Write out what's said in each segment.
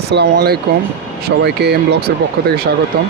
আসসালামু আলাইকুম, সবাইকে এম ব্লগসের পক্ষ থেকে স্বাগতম।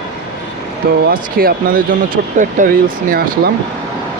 তো আজকে আপনাদের জন্য ছোট্ট একটা রিলস নিয়ে আসলাম।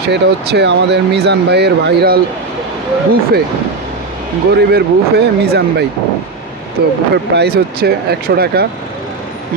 সেটা হচ্ছে আমাদের মিজান ভাইয়ের ভাইরাল বুফে, গরিবের বুফে মিজান ভাই। তো বুফের প্রাইস হচ্ছে 100 টাকা,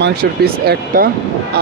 মাংসের পিস একটা,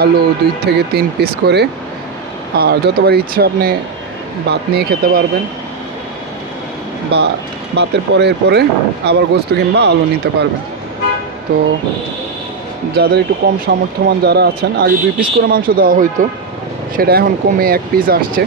আলু 2 থেকে 3 পিস করে, আর যতবার ইচ্ছা আপনি ভাত নিয়ে খেতে পারবেন, বা ভাতের পরে আবার গোস্ত কিংবা আলু নিতে পারবেন। তো যাদের একটু কম সামর্থ্যবান যারা আছেন, আগে 2 পিস করে মাংস দেওয়া হইতো, সেটা এখন কমে 1 পিস আসছে।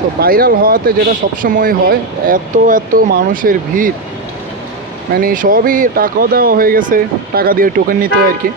তো ভাইরাল হওয়াতে যেটা সবসময় হয়, এত এত মানুষের ভিড়, মানে সবই টাকাও দেওয়া হয়ে গেছে, টাকা দিয়ে টোকেন নিতে হয় আর কি,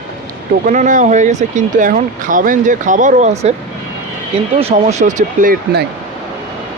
টোকেনও নেওয়া হয়ে গেছে, কিন্তু এখন খাবেন যে খাবারও আছে, কিন্তু সমস্যা হচ্ছে প্লেট নাই।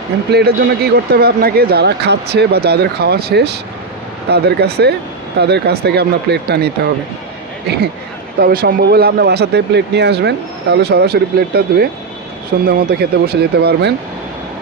এখন প্লেটের জন্য কী করতে হবে আপনাকে, যারা খাচ্ছে বা যাদের খাওয়া শেষ তাদের কাছ থেকে আপনার প্লেটটা নিতে হবে। তবে সম্ভব হলে আপনার বাসাতে প্লেট নিয়ে আসবেন, তাহলে সরাসরি প্লেটটা ধুয়ে সুন্দর মতো খেতে বসে যেতে পারবেন,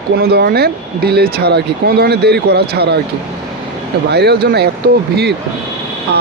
কোনো ধরনের ডিলে ছাড়া আর কি, কোনো ধরনের দেরি করা ছাড়া আর কি। ভাইরাল জন্য এত ভিড়।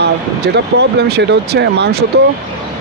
আর যেটা প্রবলেম সেটা হচ্ছে মাংস তো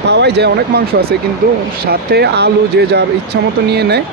পাওয়াই যায়, অনেক মাংস আছে, কিন্তু সাথে আলু যে যার ইচ্ছা মতো নিয়ে নেয়,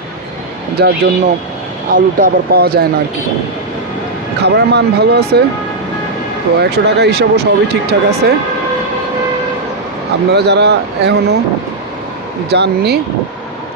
যার জন্য আলুটা আবার পাওয়া যায় না আর কি। খাবারের মান ভালো আছে, তো 100 টাকা হিসাবও সবই ঠিকঠাক আছে। আপনারা যারা এখনও যাননি,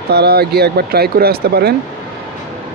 তারা গিয়ে একবার ট্রাই করে আসতে পারেন।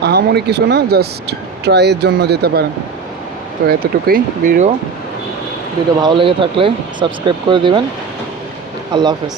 আহামরি কিছু না, জাস্ট ট্রাইয়ের জন্য যেতে পারেন। তো এতটুকুই। ভিডিও ভালো লেগে থাকলে সাবস্ক্রাইব করে দিবেন। আল্লাহ হাফেজ।